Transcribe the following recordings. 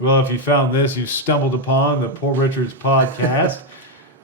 Well, if you found this, you stumbled upon the Poor Richards podcast.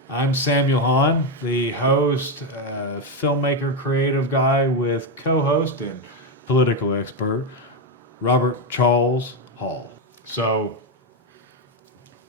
I'm Samuel Hahn, the host, filmmaker, creative guy with co-host and political expert, Robert Charles Hall. So,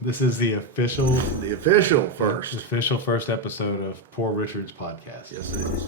this is the official first episode of Poor Richards podcast. Yes, it is.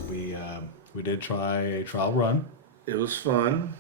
We did try a trial run. It was fun.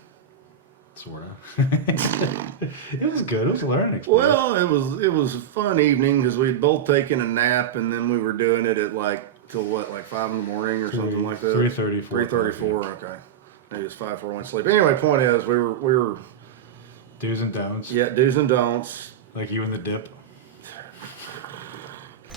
Sort of. It was good. It was a learning experience. Well, it was a fun evening because we'd both taken a nap and then we were doing it at till 5 in the morning or something like that. 3:34. 3:34. Okay, maybe it's 5 for one sleep. Anyway, point is we were Do's and don'ts. Yeah, do's and don'ts. Like you and the dip.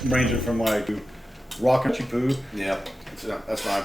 Ranging from rock and poo. Yeah, That's fine.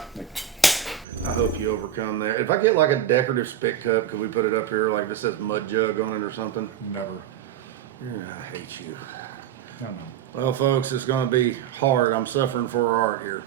I hope you overcome that. If I get a decorative spit cup, could we put it up here like this says mud jug on it or something? Never. Yeah, I hate you. I don't know. Well, folks, it's going to be hard. I'm suffering for our art here.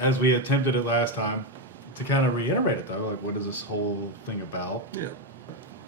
As we attempted it last time, to kind of reiterate it though, what is this whole thing about? Yeah.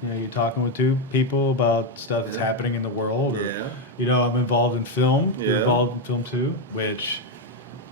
You know, you're talking with two people about stuff that's happening in the world. Or, Yeah. You know, I'm involved in film. Yeah. You're involved in film too, which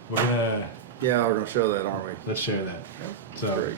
we're gonna. Yeah, we're going to show that, aren't we? Let's share that. So Great.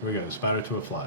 here we go. Spider to a fly.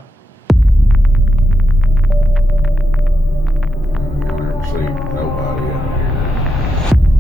You'll never see nobody out here.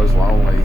It's lonely.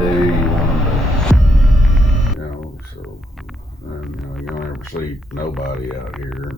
You want them to, you'll never see nobody out here.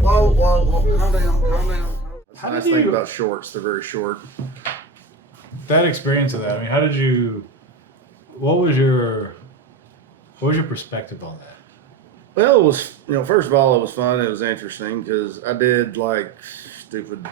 Whoa, calm down. That's the nice thing about shorts. They're very short. That experience of that. I mean, how did you? What was your perspective on that? Well, it was, first of all, it was fun. It was interesting because I did stupid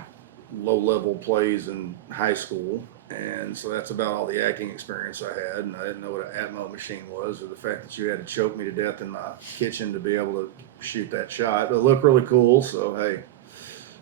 low-level plays in high school. And so that's about all the acting experience I had. And I didn't know what an Atmo machine was, or the fact that you had to choke me to death in my kitchen to be able to shoot that shot. But it looked really cool, so hey.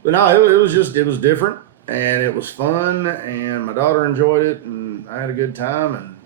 But no, it was different, and it was fun, and my daughter enjoyed it, and I had a good time, and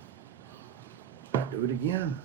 I'd do it again.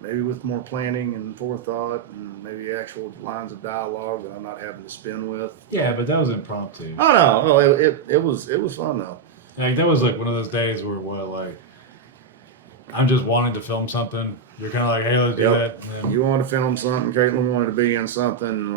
Maybe with more planning and forethought, and maybe actual lines of dialogue that I'm not having to spin with. Yeah, but that was impromptu. Oh no, well, it was fun though. That was one of those days where I'm just wanting to film something. You're kind of like, hey, let's do that. And then, You wanted to film something, Caitlin wanted to be in something, and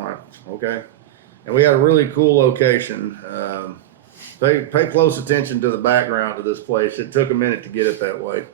okay. And we had a really cool location. Pay close attention to the background of this place. It took a minute to get it that way.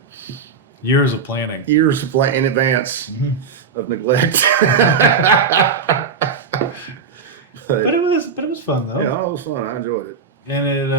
years of planning. Years of planning in advance of neglect. But it was fun though. Yeah, it was fun. I enjoyed it. And it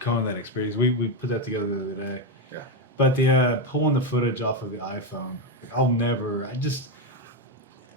going that experience. We put that together the other day. Yeah. But the pulling the footage off of the iPhone,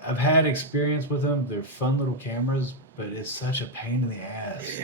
I've had experience with them. They're fun little cameras, but it's such a pain in the ass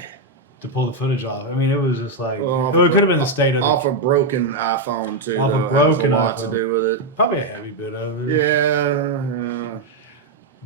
to pull the footage off. I mean, it was just it could have been the state of off a broken iPhone too. Off a though. broken Has a lot iPhone. to do with it. probably a heavy bit of it. Yeah.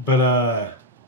But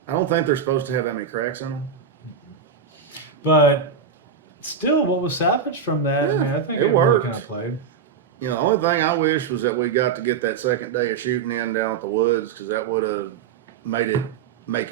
I don't think they're supposed to have that many cracks in them. but still, what was salvaged from that? I mean, I think it really worked. kind of played. The only thing I wish was that we got to get that second day of shooting in down at the woods, because that would have make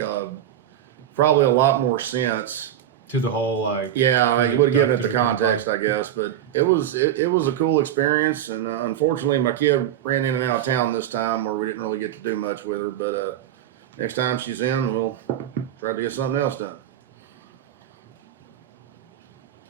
probably a lot more sense. To the whole Yeah, you would have given it the context, I guess. But it was a cool experience, and unfortunately, my kid ran in and out of town this time, where we didn't really get to do much with her. But next time she's in, we'll try to get something else done.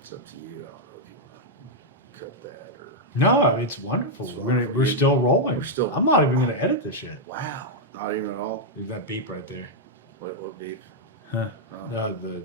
It's up to you. I don't know if you want to cut that or. No, I mean, it's wonderful. It's We're wonderful. still rolling. We're still- I'm not even going to edit this shit. Wow, not even at all. There's that beep right there. What beef? Huh? Oh. No, the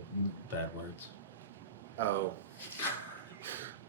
bad words. Oh.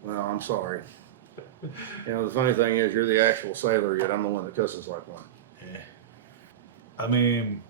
Well, I'm sorry. The funny thing is, you're the actual sailor, yet I'm the one that cusses like one. Yeah. I mean,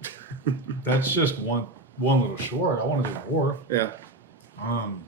that's just one one little short. I want to do more. Yeah.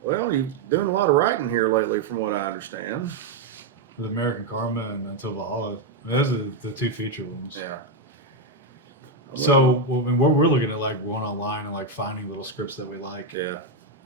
Well, you're doing a lot of writing here lately, from what I understand. With American Karma and Until Valhalla. Those are the two feature ones. Yeah. So we're looking at like going online and like finding little scripts that we like. Yeah.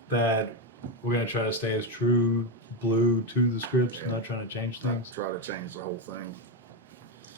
That we're gonna try to stay as true blue to the scripts, not trying to change things. Try to change the whole thing.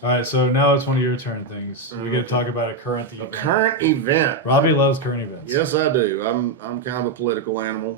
All right, so now it's one of your turn things. We got to talk about a current A event. current event. Robbie loves current events. Yes, I do. I'm kind of a political animal.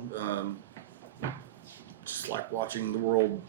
Just like watching the world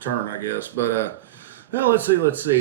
turn, I guess. But well, let's see.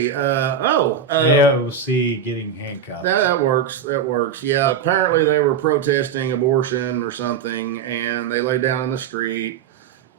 AOC getting handcuffed. That works. That works. Yeah. Apparently, they were protesting abortion or something, and they lay down in the street,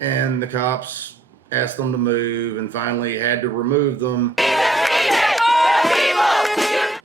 and the cops asked them to move, and finally had to remove them.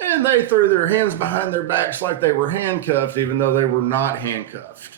And they threw their hands behind their backs like they were handcuffed, even though they were not handcuffed.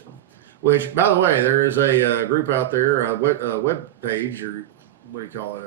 Which, by the way, there is a group out there, a web page, or what do you call it?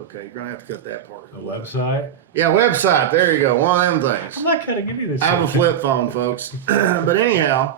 Okay, you're gonna have to cut that part. A website? Yeah, website. There you go. One of them things. I'm not gonna give you this. I have a flip phone, folks. But anyhow,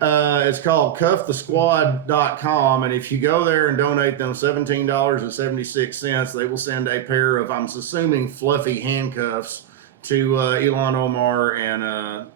it's called cuffthesquad.com, and if you go there and donate them $17.76, they will send a pair of, I'm assuming, fluffy handcuffs to Elon Omar and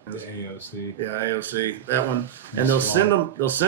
The AOC. yeah, AOC, that one, and they'll send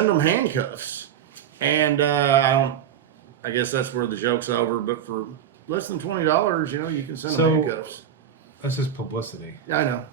them handcuffs, and I guess that's where the joke's over. But for less than $20, you can send them handcuffs. That's just publicity. Yeah, I know.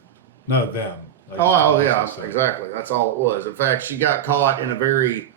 No, them. Like, Oh yeah, exactly. That's all it was. In fact, she got caught in a very,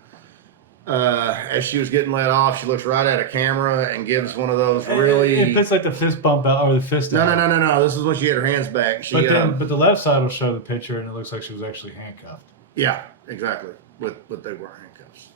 as she was getting let off, she looks right at a camera and gives one of those really. It puts like the fist bump out or the fist out. No. This is when she had her hands back. She, but the left side will show the picture, and it looks like she was actually handcuffed. Yeah, exactly. But they weren't handcuffs.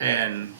And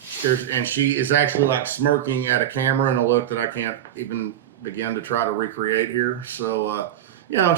she is actually like smirking at a camera in a look that I can't even begin to try to recreate here. So.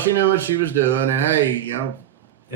She knew what she was doing, and hey, And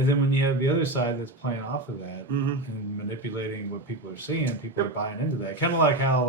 then when you have the other side that's playing off of that Mhm. and manipulating what people are seeing, people are buying into that. Kind of like how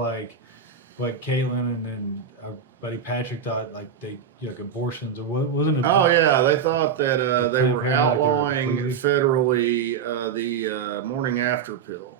what Caitlin and our buddy Patrick thought they abortions or what wasn't it? oh yeah, they thought that they Planned were Parenthood, outlawing completely. federally the morning after pill,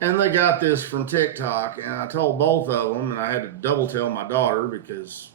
and they got this from TikTok, and I told both of them, and I had to double tell my daughter because,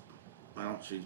well, she's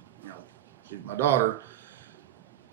my daughter.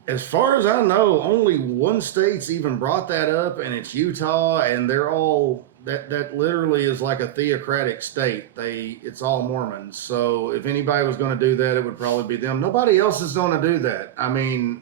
As far as I know, only one state's even brought that up, and it's Utah, and they're all that literally is like a theocratic state. It's all Mormons. So if anybody was going to do that, it would probably be them. Nobody else is going to do that. I mean,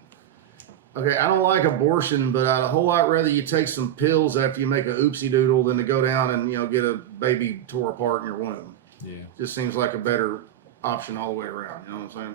okay, I don't like abortion, but I'd a whole lot rather you take some pills after you make a oopsie doodle than to go down and get a baby tore apart in your womb. Yeah. Just seems like a better option all the way around. You know what I'm saying?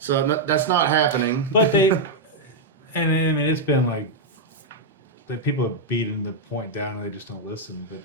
So that's not happening. But it's been like that people have beaten the point down and they just don't listen. But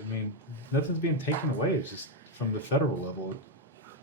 nothing's being taken away. It's just from the federal level.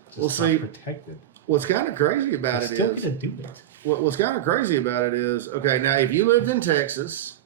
It's just not protected. What's kind of crazy about it Still is gonna do it. what's kind of crazy about it is, okay, now if you lived in Texas,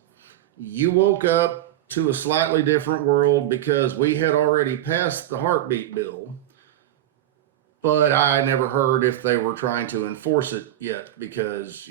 you woke up to a slightly different world because we had already passed the heartbeat bill. But I never heard if they were trying to enforce it yet because,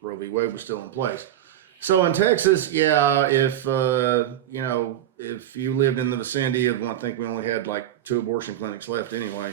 Roe v. Wade was still in place. So in Texas, yeah, if you lived in the vicinity of, I think we only had like 2 abortion clinics left anyway.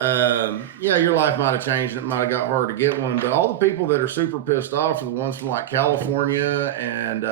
Your life might have changed and it might have got hard to get one. But all the people that are super pissed off are the ones from like California and,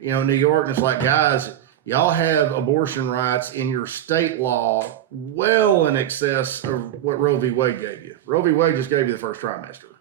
New York. And it's like, guys, y'all have abortion rights in your state law well in excess of what Roe v. Wade gave you. Roe v. Wade just gave you the first trimester.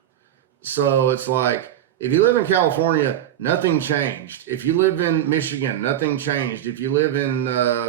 So it's like, if you live in California, nothing changed. If you live in Michigan, nothing changed. If you live in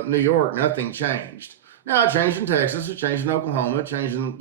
New York, nothing changed. Now, it changed in Texas, it changed in Oklahoma, it changed in,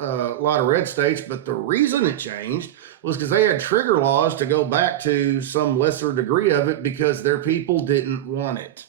a lot of red states. But the reason it changed was because they had trigger laws to go back to some lesser degree of it because their people didn't want it.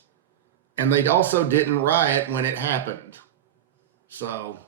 And they also didn't riot when it happened. So,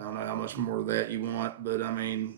I don't know how much more of that you want, but I mean,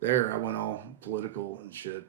there I went all political and shit.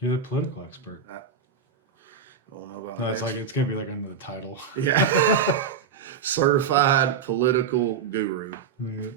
You're the political expert. I don't know about No, that. it's gonna be like under the title. Yeah. Certified political guru. Yeah.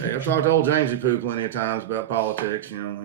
Hey, I've talked to old Jamesy Poo plenty of times about politics. You know,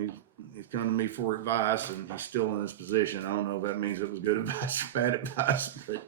he's come to me for advice, and he's still in this position. I don't know if that means it was good advice or bad advice, but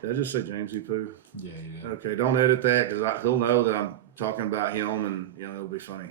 did I just say Jamesy Poo? Yeah, you did. Okay, don't edit that because he'll know that I'm talking about him, and you know it'll be funny.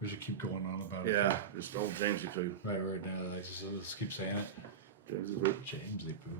We should keep going on about it. Yeah, just old Jamesy Poo. Right now, Alexis. So let's keep saying it. Jamesy Poo. Jamesy Poo.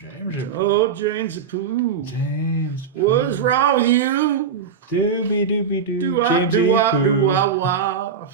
Jamesy Poo. Oh, Jamesy Poo. James. What's wrong with you? Doobie doobie doo. Do I Jamesy do I Poo. do I wah?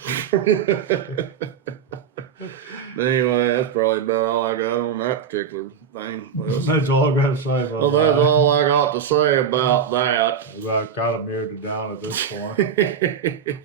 But anyway, that's probably about all I got on that particular thing. That's all I got to say about Well, that's all I got to say about that. I got him muted down at this point.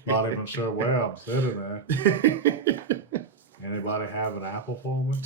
Not even sure where I'm sitting at. Anybody have an apple for me?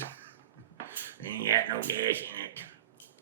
Ain't got no gas in it.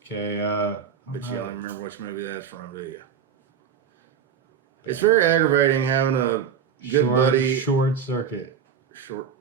Okay, But you don't remember which movie that's from, do you? It's very aggravating having a good buddy. Short Circuit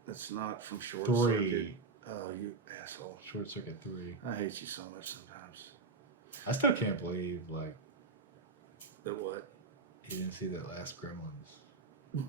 It's not from Short 3. Circuit. Oh, you asshole. Short Circuit 3. I hate you so much sometimes. I still can't believe, like, That what? you didn't see that last Gremlins.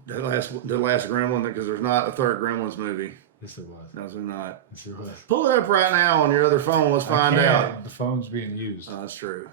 The last Gremlin, because there's not a third Gremlins movie. Yes, there was. No, there's not. Yes, there was. Pull it up right now on your other phone. Let's find I can't. out. The phone's being used. That's true.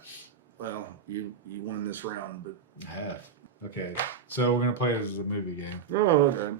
Well, you won this round, but I have. Okay, so we're going to play this as a movie game. oh, okay.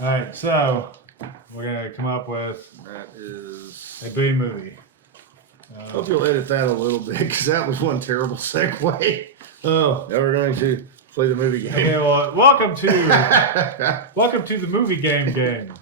All right, so we're going to come up with That is. a B movie. Hope you'll edit that a little bit because that was one terrible segue. Oh, now we're going to play the movie game. Okay, well, welcome to the movie game.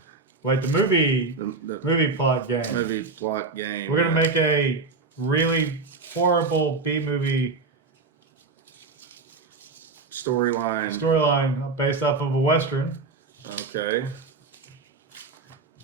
Like the movie plot game. Movie plot game. We're gonna make a really horrible B movie storyline based off of a Western Okay.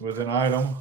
with an item.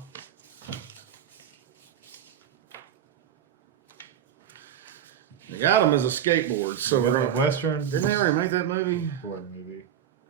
The item is a skateboard, so we're With a gonna. Western Didn't they already make that movie? board movie.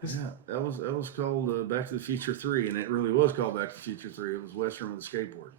Yeah, that was called Back to the Future 3, and it really was called Back to the Future 3. It was Western with a skateboard.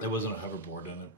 There wasn't a hoverboard in it.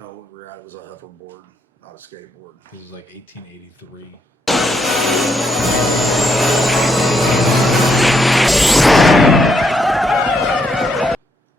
Oh, right, it was a hoverboard, not a skateboard. This was like 1883.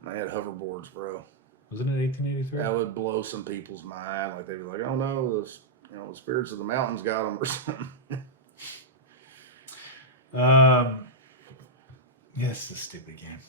I had hoverboards, bro. Wasn't it 1883? That would blow some people's mind. Like they'd be like, "Oh no, the spirits of the mountains got them," or something. Yes, it's a stupid game.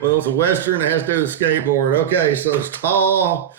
Well, it's a Western that has to do with skateboard. Okay, so it's tall,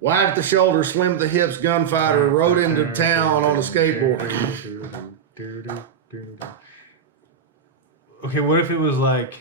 wide at the shoulder, slim at the hips, gunfighter, rode into town on a skateboard. Okay, what if it was like...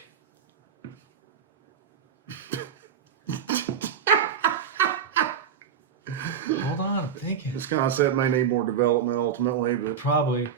Hold on, I'm thinking. This concept may need more development ultimately, but Probably.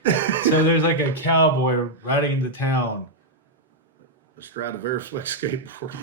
So there's like a cowboy riding into town. astride a Veriflex skateboard.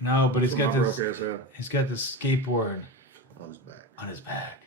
No, but he's got From my this. broke ass head He's got this skateboard on his back. on his back.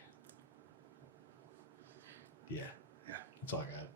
Yeah. Yeah. That's all I got.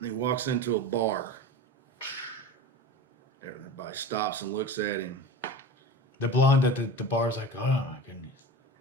And he walks into a bar. Everybody stops and looks at him. The blonde at the bar's like, oh my goodness.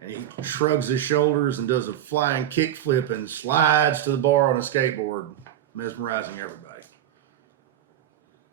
And he shrugs his shoulders and does a flying kickflip and slides to the bar on a skateboard, mesmerizing everybody.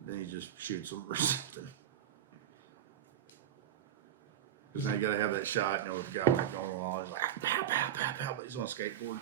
Then he just shoots them or something. Because now you got to have that shot, with the guy like going along. He's like, pow, pow, pow, pow, but he's on a skateboard.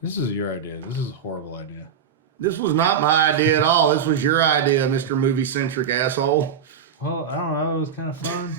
This is your idea. This is a horrible idea. This was not my idea at all. This was your idea, Mr. Movie-centric asshole. Well, I don't know. It was kind of fun.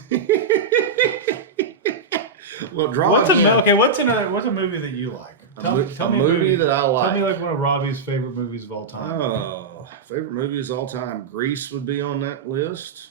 Well, draw What's again. what's a movie that you like? Tell me a a movie that I like. Tell me like one of Robbie's favorite movies of all time. Oh, favorite movies all time. Grease would be on that list.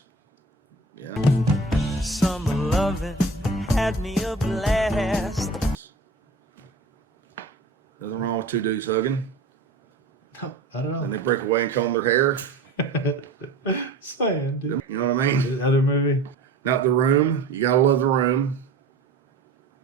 Yeah. Summer loving had me a blast. Nothing wrong with two dudes hugging. I don't know. And they break away and comb their hair. Saying, dude. You know what I mean? Other movie? Not The Room. You gotta love The Room.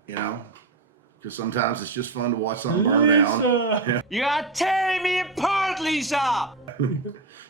Because sometimes it's just fun to watch something burn down. Lisa. You are tearing me apart, Lisa!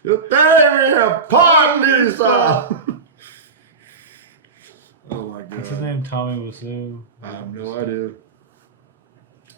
You're tearing me apart, Lisa! Oh my god. It's a his name? Tommy Wiseau? I have no idea.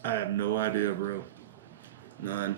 I have no idea, bro. None.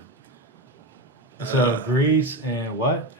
So Grease and what?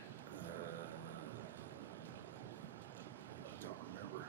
Don't remember.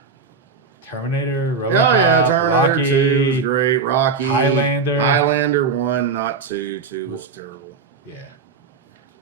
Terminator, Oh RoboCop, yeah, Terminator Rocky, 2 was great. Rocky. Highlander. Highlander 1, not 2. 2 was terrible. Yeah.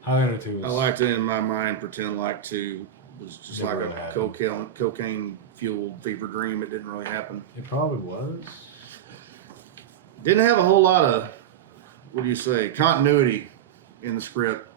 Highlander 2 was... I like to, in my mind, pretend like 2 was just Never like really a happened. cocaine-fueled fever dream. It didn't really happen. It probably was. Didn't have a whole lot of, what do you say, continuity in the script.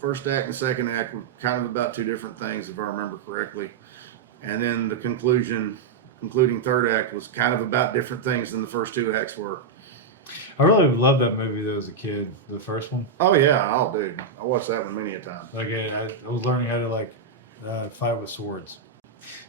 First act and second act were kind of about two different things, if I remember correctly. And then the concluding third act was kind of about different things than the first two acts were. I really loved that movie though as a kid, the first one. Oh yeah, oh dude, I watched that one many a time. Like I was learning how to fight with swords.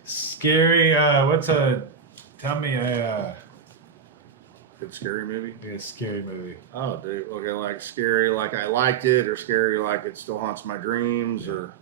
Scary. Tell me a Good scary movie. scary movie. Oh dude, okay, like scary, like I liked it, or scary, like it still haunts my dreams, or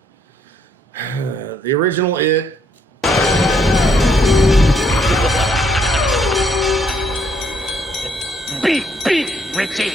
the original It. Beep, beep, Richie.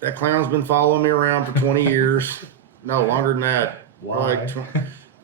That clown's been following me around for 20 years. No, longer than that. Why?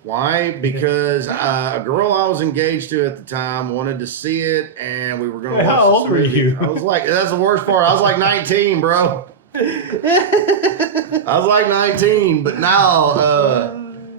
Why? Because a girl I was engaged to at the time wanted to see it, and we were going to watch How old this were movie. you? I was like, that's the worst part. I was like 19, bro. I was like 19, but now,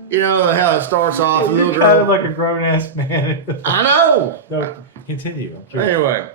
you know how it starts off. You're Little kind girl. of like a grown ass man. I know. No, continue. I'm curious. Anyway,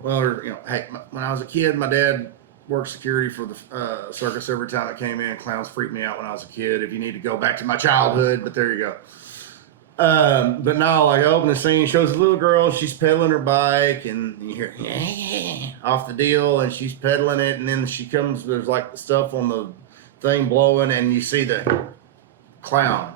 well, you know, hey, when I was a kid, my dad worked security for the circus every time it came in. Clowns freaked me out when I was a kid. If you need to go back to my childhood, but there you go. But now, like, I open the scene, shows a little girl, she's pedaling her bike, and you hear, yeah, off the deal, and she's pedaling it, and then she comes, there's like stuff on the thing blowing, and you see the clown.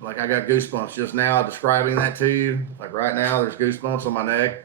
Like I got goosebumps just now describing that to you. Like right now, there's goosebumps on my neck.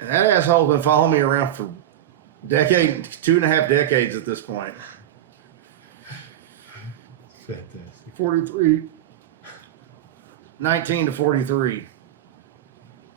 And that asshole's been following me around for 2.5 decades at this point. Fantastic. 43. 19 to 43.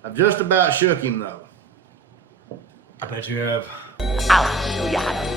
I've just about shook him though. I bet you have. I'll show you how to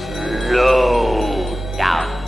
slow down.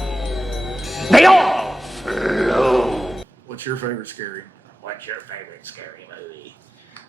They all slow. What's your favorite scary? What's your favorite scary movie?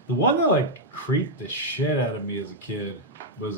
The one that like creeped the shit out of me as a kid was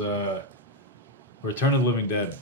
Return of the Living Dead.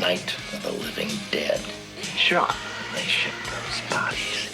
Night of the Living Dead. Sure, they ship those bodies.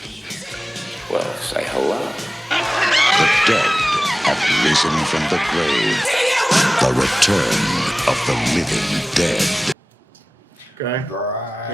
Well, say hello. The dead have risen from the grave. The return of the living dead. Okay.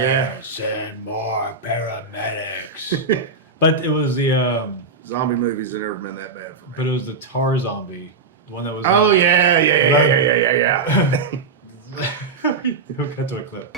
Yeah. Send more paramedics. But it was the Zombie movies have never been that bad for me. but it was the Tar Zombie, the one that was. Oh yeah. We'll cut to a clip.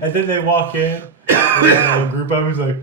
And then they walk in, and a group of them is like,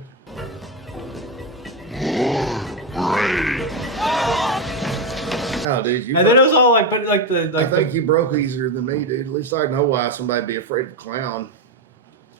Oh, dude, and then it was all like, but like the I think you broke easier than me, dude. At least I know why somebody'd be afraid of a clown.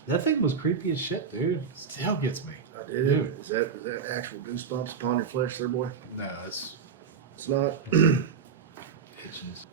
that thing was creepy as shit, dude. Still gets me. I did it. Is that actual goosebumps upon your flesh there, boy? No, it's not. itches.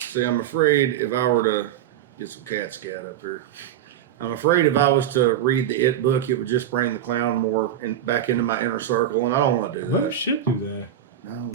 See, I'm afraid if I were to get some cat scat up here, I'm afraid if I was to read the It book, it would just bring the clown more back into my inner circle, and I don't want to do Who that. should do that? No.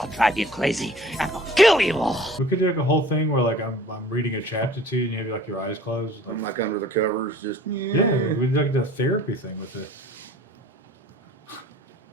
I'll drive you crazy and I'll kill you all. We could do like a whole thing where like I'm reading a chapter to you and you have like your eyes closed. I'm like under the covers, just Yeah, we did like the therapy thing with it.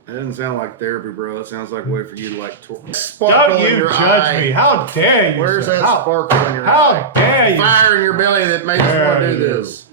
That doesn't sound like therapy, bro. It sounds like a way for you to like Don't sparkle in you your judge eye. me? How dare you? Where's sir? that sparkle in your How eye? dare you? Fire in your belly that made us want to do Dare you. this.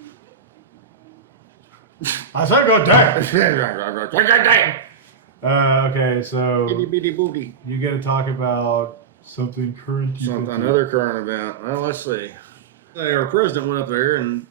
I said go damn. Itty Okay, so bitty booty. you got to talk about something current. Another current event. Well, let's see. Our president went up there and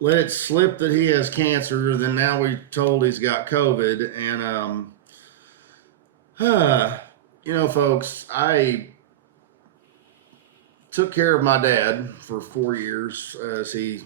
let it slip that he has cancer. Then now we're told he's got COVID. And, you know, folks, I took care of my dad for 4 years as he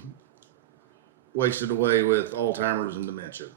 wasted away with Alzheimer's and dementia.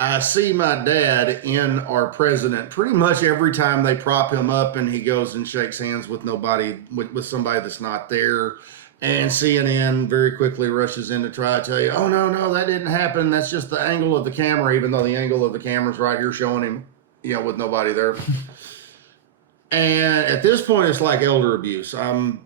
I see my dad in our president pretty much every time they prop him up and he goes and shakes hands with with somebody that's not there. And CNN very quickly rushes in to try to tell you, oh, no, that didn't happen. That's just the angle of the camera, even though the angle of the camera's right here showing him, you know, with nobody there. And at this point, it's like elder abuse. And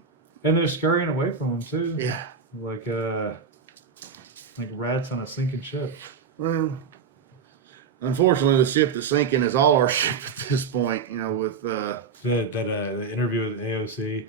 they're scurrying away from him, too. Yeah. Like rats on a sinking ship. Well, unfortunately, the ship that's sinking is all our ship at this point, you know, with... the interview with AOC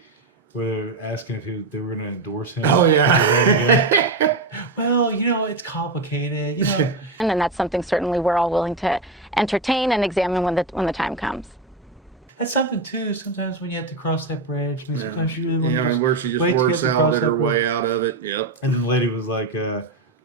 where they're asking if they were going to endorse him. Oh, yeah. Well, you know, it's complicated, you know. And that's something certainly we're all willing to entertain and examine when the time comes. That's something, too, sometimes when you have to cross that bridge. I mean, sometimes you really want Yeah, to and where she just wait to word get to cross salad that her bridge. way out of it. Yep. And then the lady was like,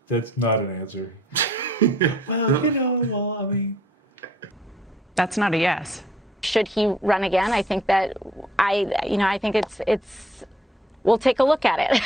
that's not an answer. Well, you know, I mean... That's not a yes. Should he run again? I think that I think it's we'll take a look at it.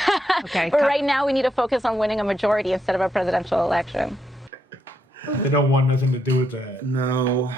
Okay. But right now we need to focus on winning a majority instead of a presidential election. They don't want nothing to do with that. No.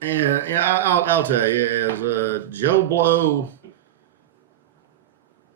And yeah, I'll tell you, as Joe Blow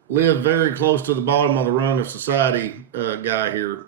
lived very close to the bottom of the rung of society guy here,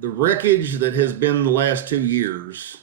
the wreckage that has been the last 2 years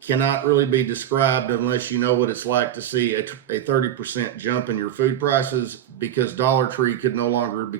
cannot really be described unless you know what it's like to see a 30% jump in your food prices because Dollar Tree could no longer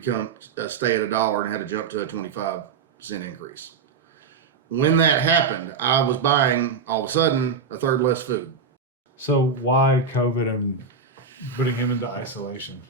stay at $1 and had to jump to a 25% increase. When that happened, I was buying all of a sudden a third less food. So why COVID and putting him into isolation?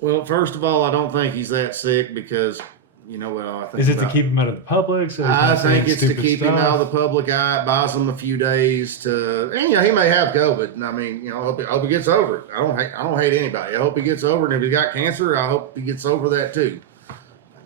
Well, first of all, I don't think he's that sick because, you know what I think. Is it to keep him out of the public? So I think it's to keep him out of the public eye. It buys him a few days to, and you know, he may have COVID. And I mean, you know, I hope he gets over it. I don't hate anybody. I hope he gets over it. And if he got cancer, I hope he gets over that too. I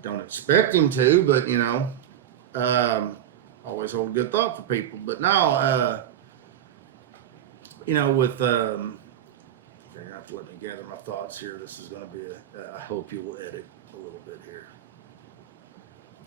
don't expect him to, but you know, always hold a good thought for people. But now, you know, with you're gonna have to let me gather my thoughts here. This is going to be I hope you will edit a little bit here.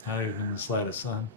Not even in the slightest, son.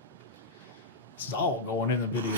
This is all going in the video.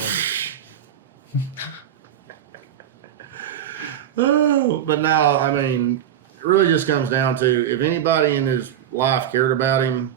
Oh, but now, I mean, it really just comes down to if anybody in his life cared about him,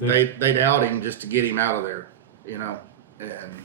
they'd out him just to get him out of there, you know. And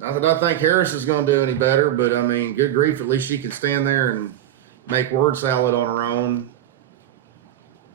not that I think Harris is going to do any better, but I mean, good grief, at least she can stand there and make word salad on her own.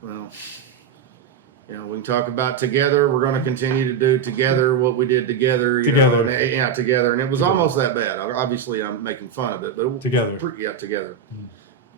Well, you know, we can talk about together. We're going to continue to do together what we did together. Together. Know, and, yeah, together. And it was almost that bad. Obviously, I'm making fun of it, but Together. Yeah, together.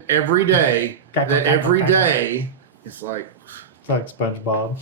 Every day. Every day, it's like. It's like SpongeBob.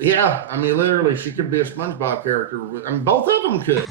Yeah, I mean, literally, she could be a SpongeBob character. I mean, both of them could.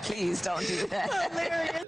Please don't do that.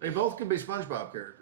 They both could be SpongeBob characters.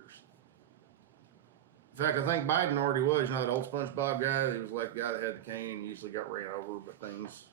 In fact, I think Biden already was. You know that old SpongeBob guy? He was like the guy that had the cane and usually got ran over by things.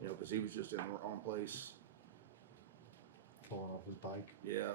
You know, because he was just in the wrong place. Falling off his bike. Yeah.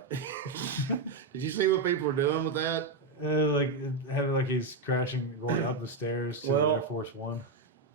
Did you see what people were doing with that? Like he's crashing, going up the stairs to Air Force One.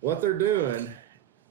What they're doing,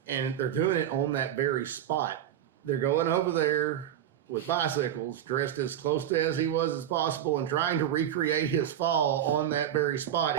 and they're doing it on that very spot. They're going over there with bicycles, dressed as close to as he was as possible, and trying to recreate his fall on that very spot.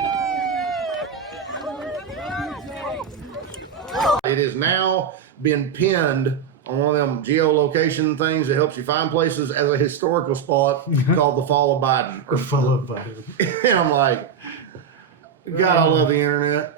It has now been pinned on one of them geolocation things that helps you find places as a historical spot called the Fall of Biden. Or Fall of Biden. And I'm like, God, I love the internet.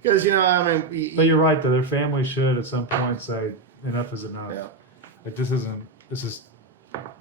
Because, you know, I mean... But you're right, though. Their family should, at some point, say, enough is enough. Yeah. Like,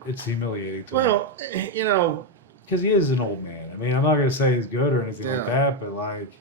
it's humiliating to me. Well, you know... Because he is an old man. I mean, I'm not going to say he's good or anything like that, but, like,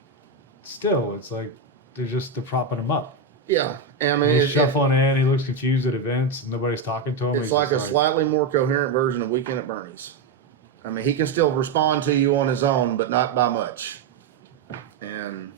still, it's like they're propping him up. Yeah, I mean, He's shuffling in. He looks confused at events. And nobody's talking to him. it's He's like a just slightly more coherent version of Weekend at Bernie's. I mean, he can still respond to you on his own, but not by much. And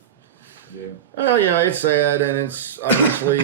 Yeah. well, you know, it's sad, and it's obviously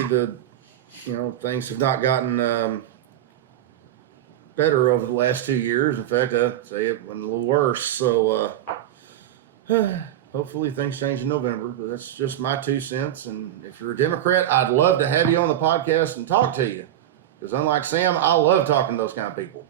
things have not gotten better over the last 2 years. In fact, I'd say it went a little worse. So hopefully things change in November. But that's just my 2 cents. And if you're a Democrat, I'd love to have you on the podcast and talk to you. Because unlike Sam, I love talking to those kind of people.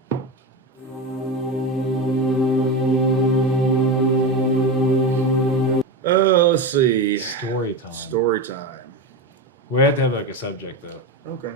Let's see. Story time. Story time. We have to have like a subject though. Okay.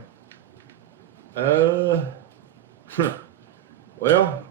Well,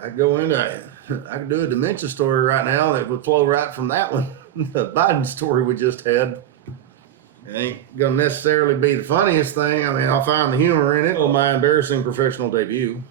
I could do a dementia story right now that would flow right from that one. The Biden story we just had. It ain't gonna necessarily be the funniest thing. I mean, I'll find the humor in it. Oh, my embarrassing professional debut,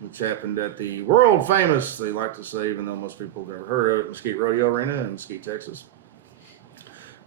which happened at the world famous, they like to say, even though most people have never heard of it, Mesquite Rodeo Arena in Mesquite, Texas.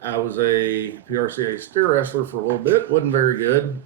I was a PRCA steer wrestler for a little bit. Wasn't very good.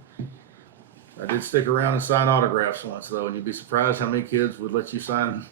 I did stick around and sign autographs once, though, and you'd be surprised how many kids would let you sign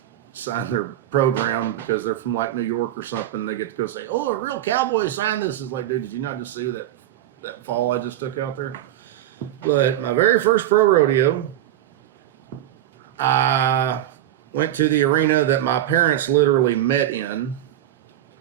their program because they're from like New York or something. They get to go say, "Oh, a real cowboy signed this." It's like, dude, did you not just see that fall I just took out there? But my very first pro rodeo, I went to the arena that my parents literally met in.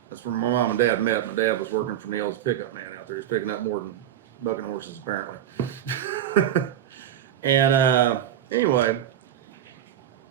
That's where my mom and dad met. My dad was working for Neil's pickup man out there. He's picking up more than bucking horses, apparently. And anyway,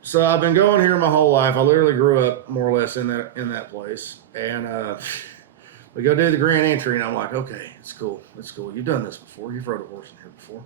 so I've been going here my whole life. I literally grew up more or less in that place. And we go do the grand entry, and I'm like, okay, it's cool. It's cool. You've done this before. You've rode a horse in here before.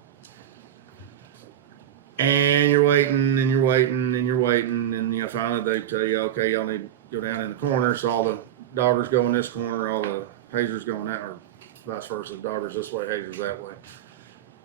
And you're waiting, and you're waiting, and you're waiting, and finally they tell you, okay, y'all need to go down in the corner. So all the daughters go in this corner, all the hazers go in that, or vice versa. The daughters this way, hazers that way.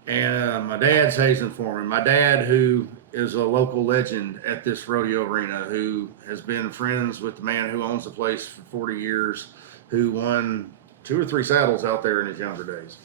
And my dad's hazing for me. My dad, who is a local legend at this rodeo arena, who has been friends with the man who owns the place for 40 years, who won 2 or 3 saddles out there in his younger days.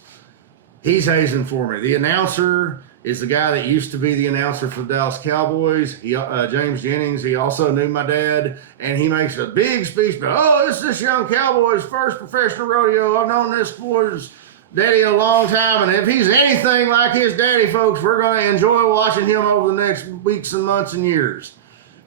He's hazing for me. The announcer is the guy that used to be the announcer for the Dallas Cowboys, James Jennings. He also knew my dad, and he makes a big speech about, "Oh, this young cowboy's first professional rodeo. I've known this boy's daddy a long time, and if he's anything like his daddy, folks, we're going to enjoy watching him over the next weeks and months and years."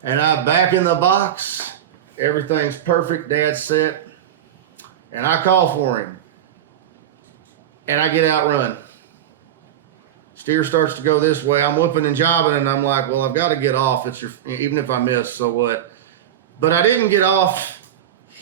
And I'm back in the box. Everything's perfect. Dad's set. And I call for him. And I get outrun. Steer starts to go this way. I'm whooping and jobbing, and I'm like, well, I've got to get off. Even if I miss, so what? But I didn't get off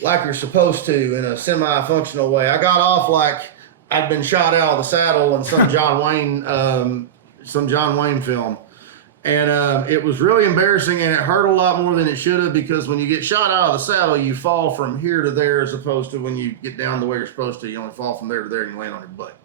like you're supposed to in a semi-functional way. I got off like I'd been shot out of the saddle in some John Wayne film. And it was really embarrassing, and it hurt a lot more than it should have, because when you get shot out of the saddle, you fall from here to there, as opposed to when you get down the way you're supposed to, you only fall from there to there and you land on your butt.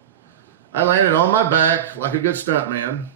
I landed on my back like a good stunt man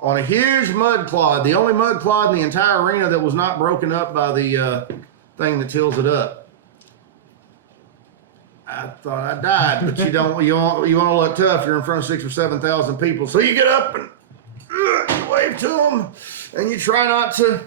on a huge mud clod, the only mud clod in the entire arena that was not broken up by the thing that tills it up. I thought I died, but you want to look tough. You're in front of 6,000 or 7,000 people, so you get up and you wave to them, and you try not to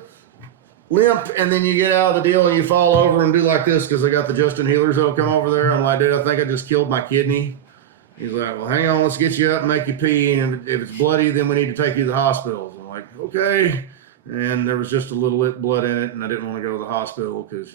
limp, and then you get out of the deal and you fall over and do like this, because they got the Justin healers that'll come over there. I'm like, dude, I think I just killed my kidney. He's like, well, hang on, let's get you up and make you pee, and if it's bloody, then we need to take you to the hospital. I'm like, okay. And there was just a little bit blood in it, and I didn't want to go to the hospital because,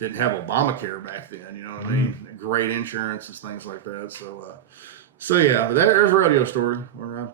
didn't have Obamacare back then, you know what I mean? Great insurance and things like that. So yeah, there's a rodeo story where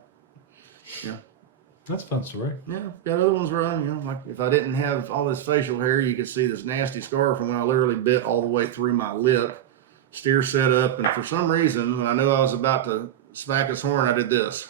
That's a fun story. yeah, got other ones where like if I didn't have all this facial hair, you could see this nasty scar from when I literally bit all the way through my lip. Steer set up, and for some reason, when I knew I was about to smack his horn, I did this.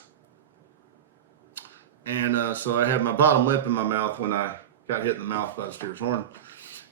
And so I had my bottom lip in my mouth when I got hit in the mouth by the steer's horn.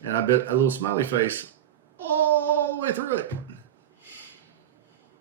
And I bit a little smiley face all the way through it.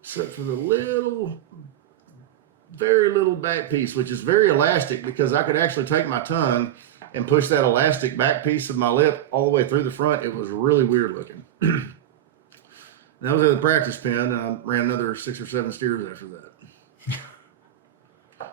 Except for the very little back piece, which is very elastic, because I could actually take my tongue and push that elastic back piece of my lip all the way through the front. It was really weird looking. That was at the practice pen, and I ran another 6 or 7 steers after that.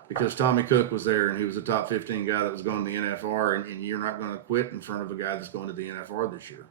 Because Tommy Cook was there, and he was a top 15 guy that was going to the NFR, and you're not going to quit in front of a guy that's going to the NFR this year.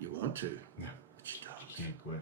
You want to, Yeah. but you don't. You can't quit.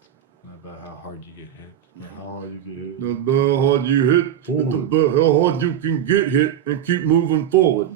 It's not about how hard you get hit. Not how hard you get hit. Not about how hard you hit, it's about how hard you can get hit and keep moving forward.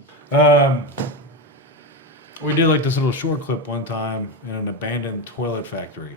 We did like this little short clip one time in an abandoned toilet factory.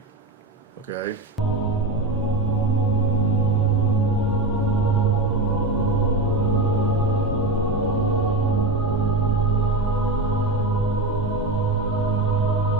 Okay.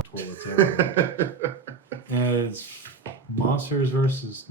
Toilets everywhere. And it's monsters versus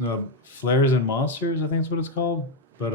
flares and monsters, I think that's what it's called. But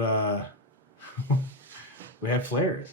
we had flares,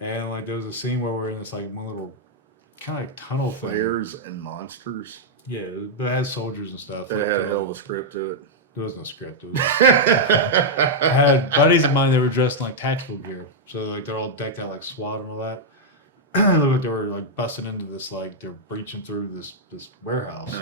and like there was a scene where we're in this like one little kind of like tunnel thing. Flares and monsters. Yeah, but it had soldiers and stuff. That like, had a hell of a script to it. There was no script. It was I had buddies of mine that were dressed in like tactical gear, so like they're all decked out like SWAT and all that. It looked like they were like busting into this, like they're breaching through this warehouse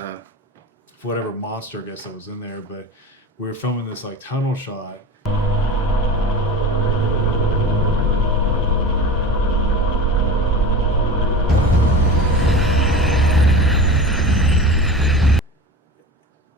for whatever monster I guess that was in there. But we were filming this like tunnel shot.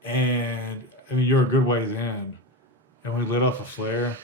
And I mean, you're a good ways in, and we lit off a flare,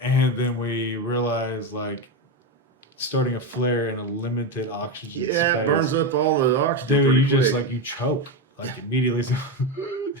and then we realized like starting a flare in a limited oxygen space. Yeah, it burns up all the oxygen. Dude, you pretty just quick. like you choke like immediately.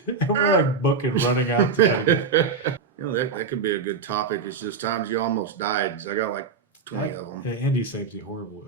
And we're like booking, running out. To, You know, that could be a good topic. It's just times you almost died. 'Cause I got like 20 of them. Yeah, Indy safety horrible.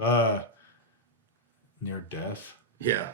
Near death. Yeah.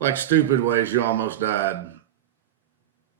Like stupid ways you almost died.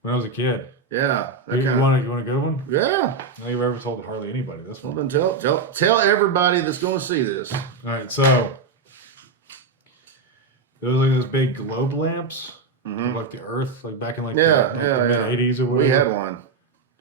When I was a kid. Yeah. You want a good one? Yeah. I never ever told hardly anybody this Well, one. then tell everybody that's going to see this. All right, so there was like those big globe lamps, like the Earth, like back in like the mid '80s or whatever. We had one.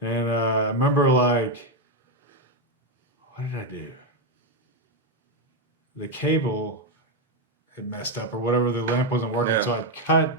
And I remember like, what did I do? The cable had messed up or whatever. The lamp wasn't working, Yeah. so I cut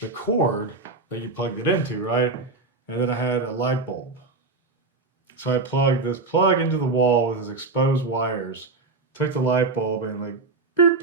the cord that you plugged it into, right? And then I had a light bulb. So I plugged this plug into the wall with his exposed wires, took the light bulb and like, boop,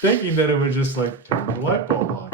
thinking that it would just like turn the light bulb on.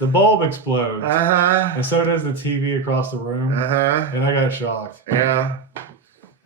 The bulb explodes. And so does the TV across the room. And I got shocked. Yeah.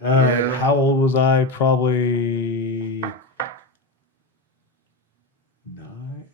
How old was I? Probably 9?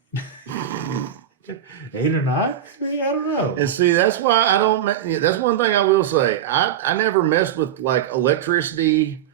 8 or 9? Maybe? I don't know. And see, that's why I don't. That's one thing I will say. I never messed with like electricity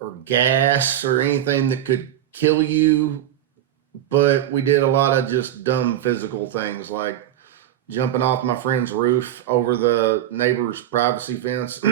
or gas or anything that could kill you. But we did a lot of just dumb physical things like jumping off my friend's roof over the neighbor's privacy fence.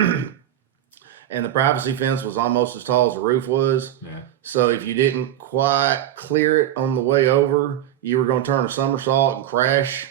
And the privacy fence was almost as tall as the roof was. Yeah. So if you didn't quite clear it on the way over, you were going to turn a somersault and crash.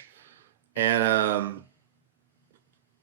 And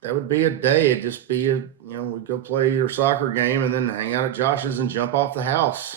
that would be a day. It'd just be we'd go play your soccer game and then hang out at Josh's and jump off the house.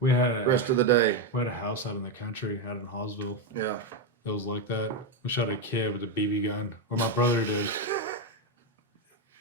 We had The rest of the day. We had a house out in the country, out in Hallsville. Yeah. It was like that. We shot a kid with a BB gun, or my brother did.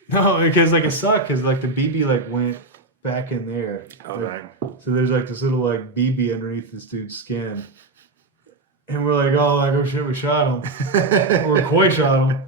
No, because like it sucked, because like the BB like went back in there. Okay. So there's like this little like BB underneath this dude's skin, and we're like, oh shit, we shot him, or Coy shot him,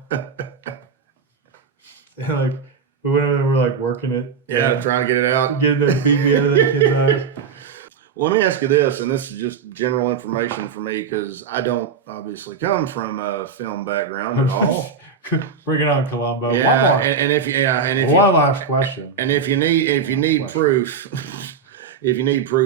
and like we went over and we're like working it. Yeah, trying to get it out. Getting that BB out of that kid's eyes. Well, let me ask you this, and this is just general information for me because I don't obviously come from a film background at all. Bring it on, Columbo. Yeah, One last question. And if you need proof,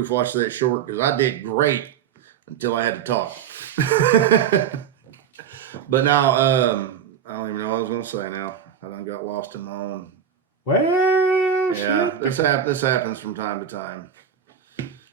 watch that short because I did great until I had to talk. But now, I don't even know what I was going to say. Now I done got lost in my own. Well, Yeah, this happens from time to time.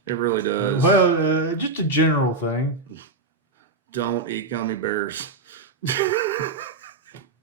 It really does. Well, just a general thing. Don't eat gummy bears.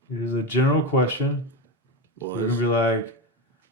Here's a general question. You're Was gonna be like,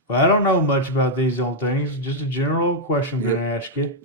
well, I don't know much about these old things. Just a general question I'm gonna ask you.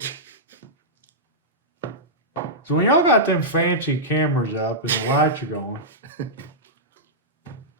So when y'all got them fancy cameras up and the lights are going,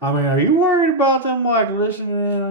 I mean, are you worried about them like listening in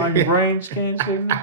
on your brain scan signal?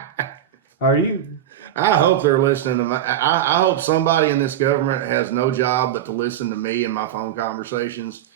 Are you? I hope they're listening to I hope somebody in this government has no job but to listen to me and my phone conversations.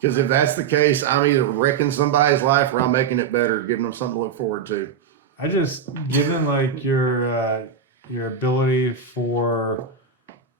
Because if that's the case, I'm either wrecking somebody's life or I'm making it better, giving them something to look forward to. I just, given like your ability for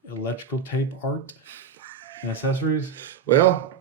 electrical tape art and accessories. Well,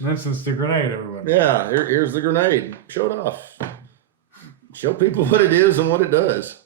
for instance, the grenade, everyone. yeah, here's the grenade. Show it off. Show people what it is and what it does.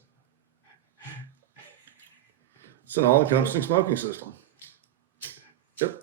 It's an all-encompassing smoking system. Yep.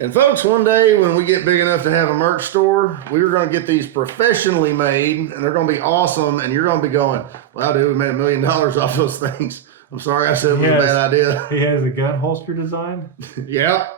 And folks, one day when we get big enough to have a merch store, we're going to get these professionally made, and they're going to be awesome, and you're going to be going, wow, dude, we made $1 million off those things. I'm sorry I said it was a bad idea. He has a gun holster design. Yeah.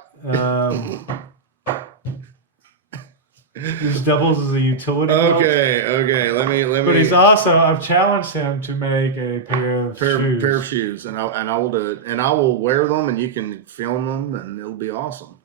This doubles as a utility belt. Okay. Let me. But he's also, I've challenged him to make a pair of shoes, and I will do it, and I will wear them, and you can film them, and it'll be awesome,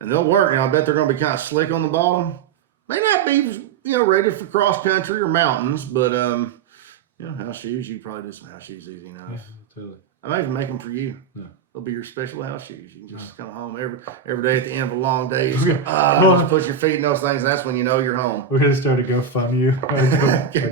and they'll work. Now I bet they're going to be kind of slick on the bottom. May not be, rated for cross country or mountains, but house shoes. You can probably do some house shoes easy enough. Yeah, totally. I might even make them for you. Yeah. They'll be your special house shoes. You can just come home every day at the end of a long day. You just put your feet in those things, and that's when you know you're home. We're going to start a GoFundMe.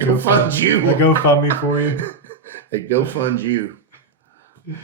Go fund you. A GoFundMe for you. A GoFund you.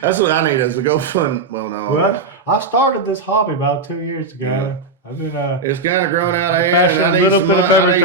That's what I need is a GoFund. Well, no. Well, I started this hobby about 2 years ago. Yeah. I've been it's kind of grown out of hand, and I need some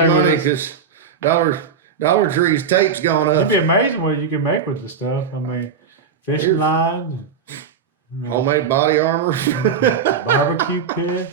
money because Dollar Tree's tape's gone up. It'd be amazing what you can make with this stuff. I mean, fishing lines. Homemade body armor. Barbecue pit.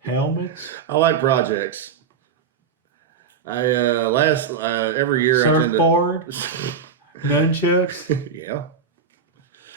Helmets. I like projects. I every year surfboard. Nunchucks. Yeah.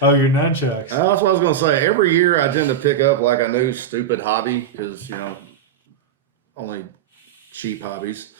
Oh, your nunchucks. That's what I was going to say. Every year I tend to pick up like a new stupid hobby because, only cheap hobbies.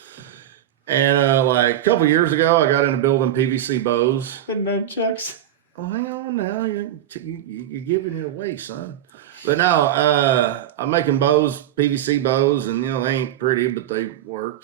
And like a couple years ago, I got into building PVC bows. The nunchucks. Oh, hang on now. You're giving it away, son. But now I'm making bows, PVC bows, and, they ain't pretty, but they work.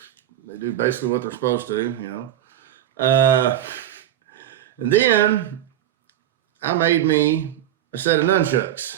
They do basically what they're supposed to, And then I made me a set of nunchucks.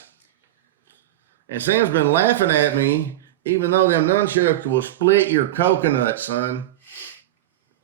And Sam's been laughing at me, even though them nunchucks will split your coconut, son.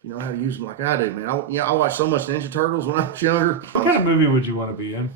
You know how to use them like I do, man. I watched so much Ninja Turtles when I was younger. What kind of movie would you want to be in?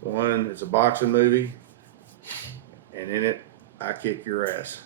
One, it's a boxing movie, and in it, I kick your ass.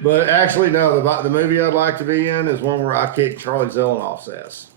But actually, no, the movie I'd like to be in is one where I kick Charlie Zelenoff's ass.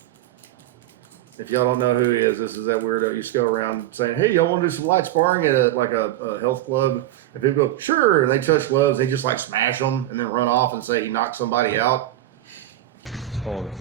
If y'all don't know who he is, this is that weirdo used to go around saying, hey, y'all want to do some light sparring at a health club? And people go, sure. And they touch gloves. They just like smash them and then run off and say he knocked somebody out. Hold it.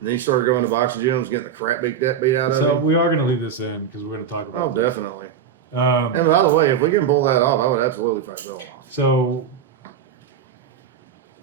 And then he started going to boxing gyms, getting the crap beat out of him. So we are going to leave this in because we're going to talk about this. Definitely. And by the way, if we can pull that off, I would absolutely fight Bill off. So,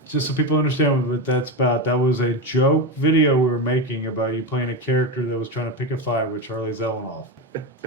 just so people understand what that's about, that was a joke video we were making about you playing a character that was trying to pick a fight with Charlie Zelenoff.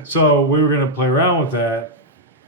So we were going to play around with that.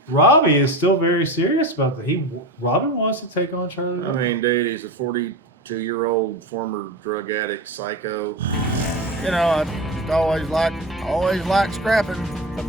Robbie is still very serious about that. Robbie wants to take on Charlie Zelenoff. I mean, dude, he's a 42-year-old former drug addict psycho. I just always like scrapping.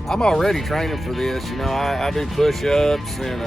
I'm already training for this. I do push-ups and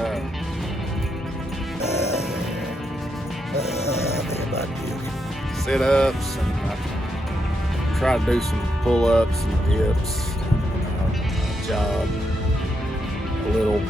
sit-ups, and I try to do some pull-ups and dips, and jog a little.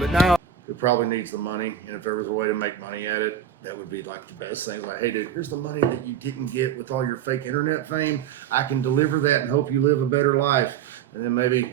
But now it probably needs the money, and if there was a way to make money at it, that would be like the best thing. Like, hey, dude, here's the money that you didn't get with all your fake internet fame. I can deliver that and hope you live a better life. And then maybe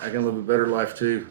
I can live a better life too.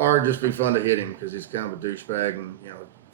Or it'd just be fun to hit him because he's kind of a douchebag and,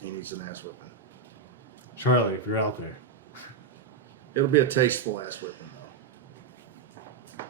he needs an ass whipping. Charlie, if you're out there, It'll be a tasteful ass whipping, though.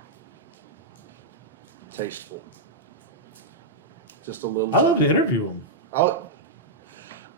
Tasteful. Just a little. I'd love to interview him.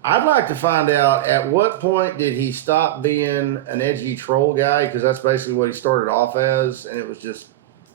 I'd like to find out at what point did he stop being an edgy troll guy, because that's basically what he started off as, and it was just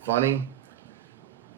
funny.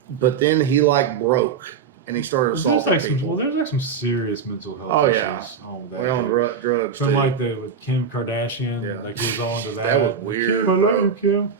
But then he like broke and he started assaulting people. There's like some serious mental health Oh, issues yeah. on with that. Well, on drugs From too. like with Kim Kardashian, Yeah. like he was on to that. That was weird, Kim, I love bro. you, Kim.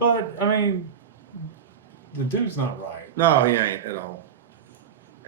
But I mean, the dude's not right. No, he ain't at all.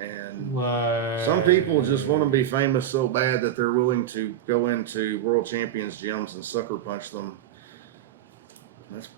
And Like, some people just want to be famous so bad that they're willing to go into world champions gyms and sucker punch them.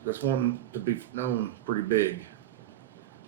That's one to be known pretty big,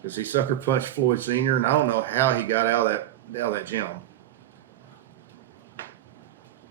because he sucker punched Floyd Sr. and I don't know how he got out of that gym.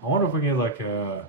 I wonder if we get like a.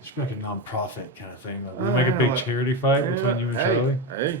It should be like a non-profit kind of thing. Like we make a big like- charity fight between you and Charlie. Hey,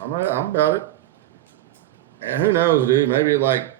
I'm about it. And who knows, dude? Maybe it like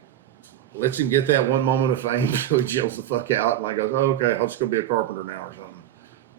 lets him get that one moment of fame, so he chills the fuck out and like goes, oh, "Okay, I'll just go be a carpenter now or something."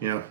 You know,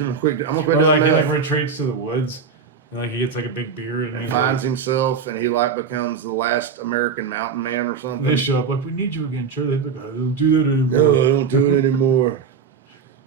I'm gonna quit Or like doing he like that. retreats to the woods and like he gets like a big beard and And he's finds like, himself, and he like becomes the last American mountain man or something. they show up like, we need you again, Charlie. Like, I don't do that anymore. No, I don't do it anymore.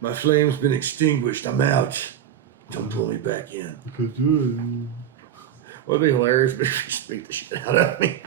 My flame's been extinguished. I'm out. Don't pull me back in. Would be hilarious if he just beat the shit out of me.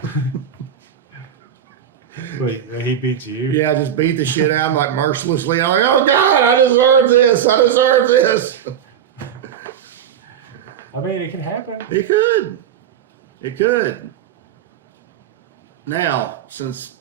Wait, he beats you? Yeah, just beat the shit out of him like mercilessly. I'm like, oh God, I deserve this. I deserve this. I mean, it can happen. It could. It could. Now, since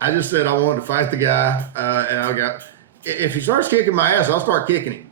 I just said I wanted to fight the guy, and if he starts kicking my ass, I'll start kicking him.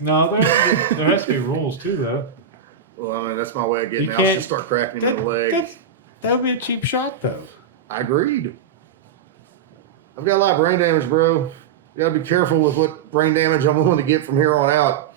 No, there has to be rules too, though. Well, I mean, that's my way of getting You out. I'll can't- just start cracking him in the leg. That would be a cheap shot, though. I agreed. I've got a lot of brain damage, bro. You gotta be careful with what brain damage I'm willing to get from here on out.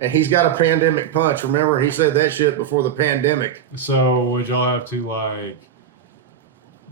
And he's got a pandemic punch. Remember, he said that shit before the pandemic. So would y'all have to like?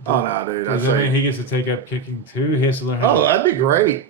Oh no, dude. Does that mean he gets to take up kicking too? He has to learn how. Oh, that'd be great.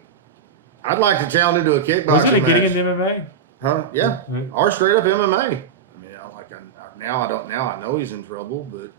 I'd like to challenge into a kickboxing Was it getting match. into MMA? Huh? Yeah. Right. Or straight up MMA. I mean, now I know he's in trouble, but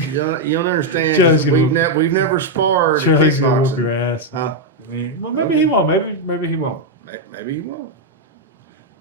you don't understand. Charlie's gonna We've never sparred in Charlie's gonna whoop your kickboxing. ass. Huh? I mean, well, maybe he won't. Maybe he won't. Maybe he won't.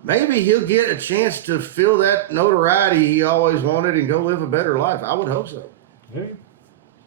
Maybe he'll get a chance to feel that notoriety he always wanted and go live a better life. I would hope so. Maybe.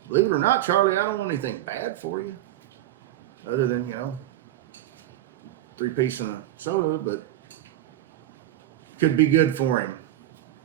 Believe it or not, Charlie, I don't want anything bad for you. Other than, 3-piece and a soda, but could be good for him.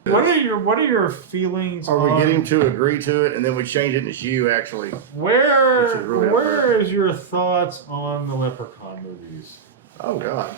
What are your feelings? Or we on get him to agree to it, and then we change it and it's you, actually. Where Which is really where is your thoughts on the Leprechaun movies? Oh, God.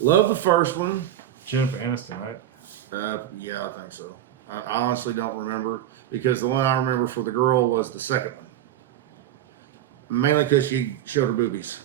Love the first one. Jennifer Aniston, right? Yeah, I think so. I honestly don't remember, because the one I remember for the girl was the second one. Mainly because she showed her boobies.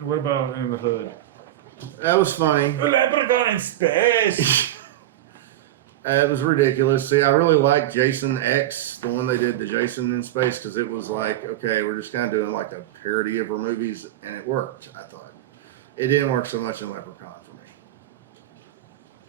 What about In the Hood? That was funny. The Leprechaun in space. It was ridiculous. See, I really liked Jason X, the one they did, the Jason in space, because it was like, okay, we're just kind of doing like a parody of her movies, and it worked, I thought. It didn't work so much in Leprechaun for me.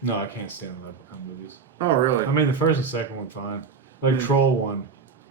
No, I can't stand the Leprechaun movies. Oh, really? I mean, the first and second one fine. Like Troll one.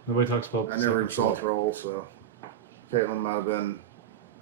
Nobody talks about. The I never even second saw Troll, so Caitlin might have been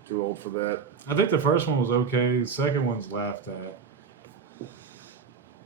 too old for that. I think the first one was okay. The second one's laughed at.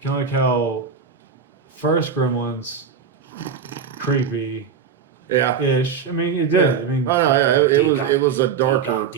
Kind of like how first Gremlins, creepy. Yeah. Ish. I mean, it did. Yeah. I mean, Oh no, yeah. It was a darker.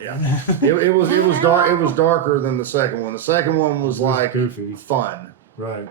Yeah. It was darker than the second one. The second one was like goofy. fun, Right.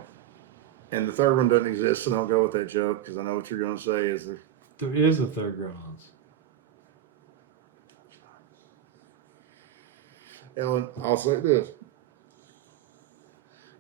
and the third one doesn't exist. So don't go with that joke, because I know what you're going to say. Is there? There is a third Gremlins. Ellen, I'll say this: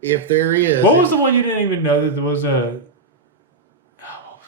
if there is, What was the one you didn't even know that there was a?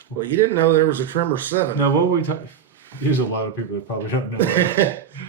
Well, you didn't know there was a Tremor 7. No, what were we talking? There's a lot of people that probably don't know.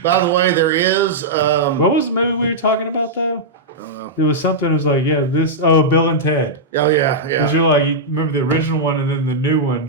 By the way, there is. What was the movie we were talking about though? I don't know. There was something. It was like, yeah, this. Oh, Bill and Ted. Oh yeah, Because yeah. you're like, you remember the original one and then the new one.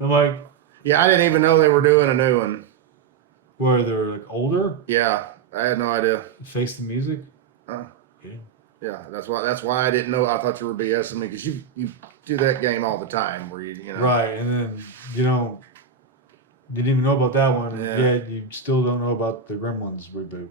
I'm like, Yeah, I didn't even know they were doing a new one. Where they're like older, Yeah, I had no idea. Face the Music. Huh. Yeah. Yeah, that's why I didn't know. I thought you were BSing me because you do that game all the time where you know. Right, and then didn't even know about that one, and Yeah. yet you still don't know about the Gremlins reboot.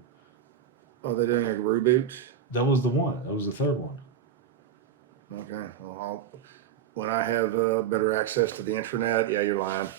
Oh, they're doing a reboot. That was the one. That was the third one. Okay, well, when I have better access to the internet, yeah, you're lying.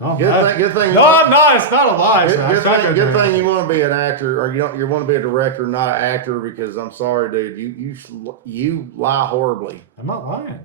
Oh, Good thing. No, I'm not. It's not a lie. Good, man. good It's not thing, gonna good do thing you anything. want to be an actor, or you want to be a director, not an actor. Because I'm sorry, dude, you lie horribly. I'm not lying.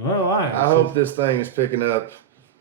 I'm not lying. I hope this thing is picking up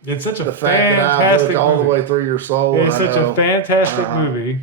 It's such a the fact that I fantastic looked all the movie. way through your soul. It's and I such a know- fantastic Uh-huh. movie.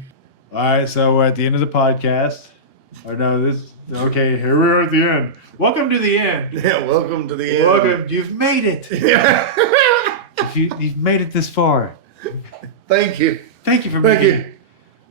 All right, so we're at the end of the podcast. Okay, here we are at the end. Welcome to the end. Yeah, welcome to the end. Welcome. You've made it. Yeah. You've made it this far. Thank you. Thank you for Thank making you. it.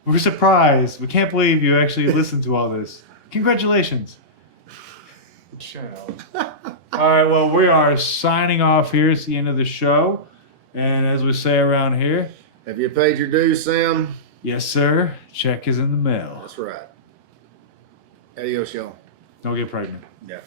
We're surprised. We can't believe you actually listened to all this. Congratulations. All right, well, we are signing off here. It's the end of the show. And as we say around here, Have you paid your dues, Sam? yes, sir. Check is in the mail. That's right. Adios, y'all. Don't get pregnant. Yeah.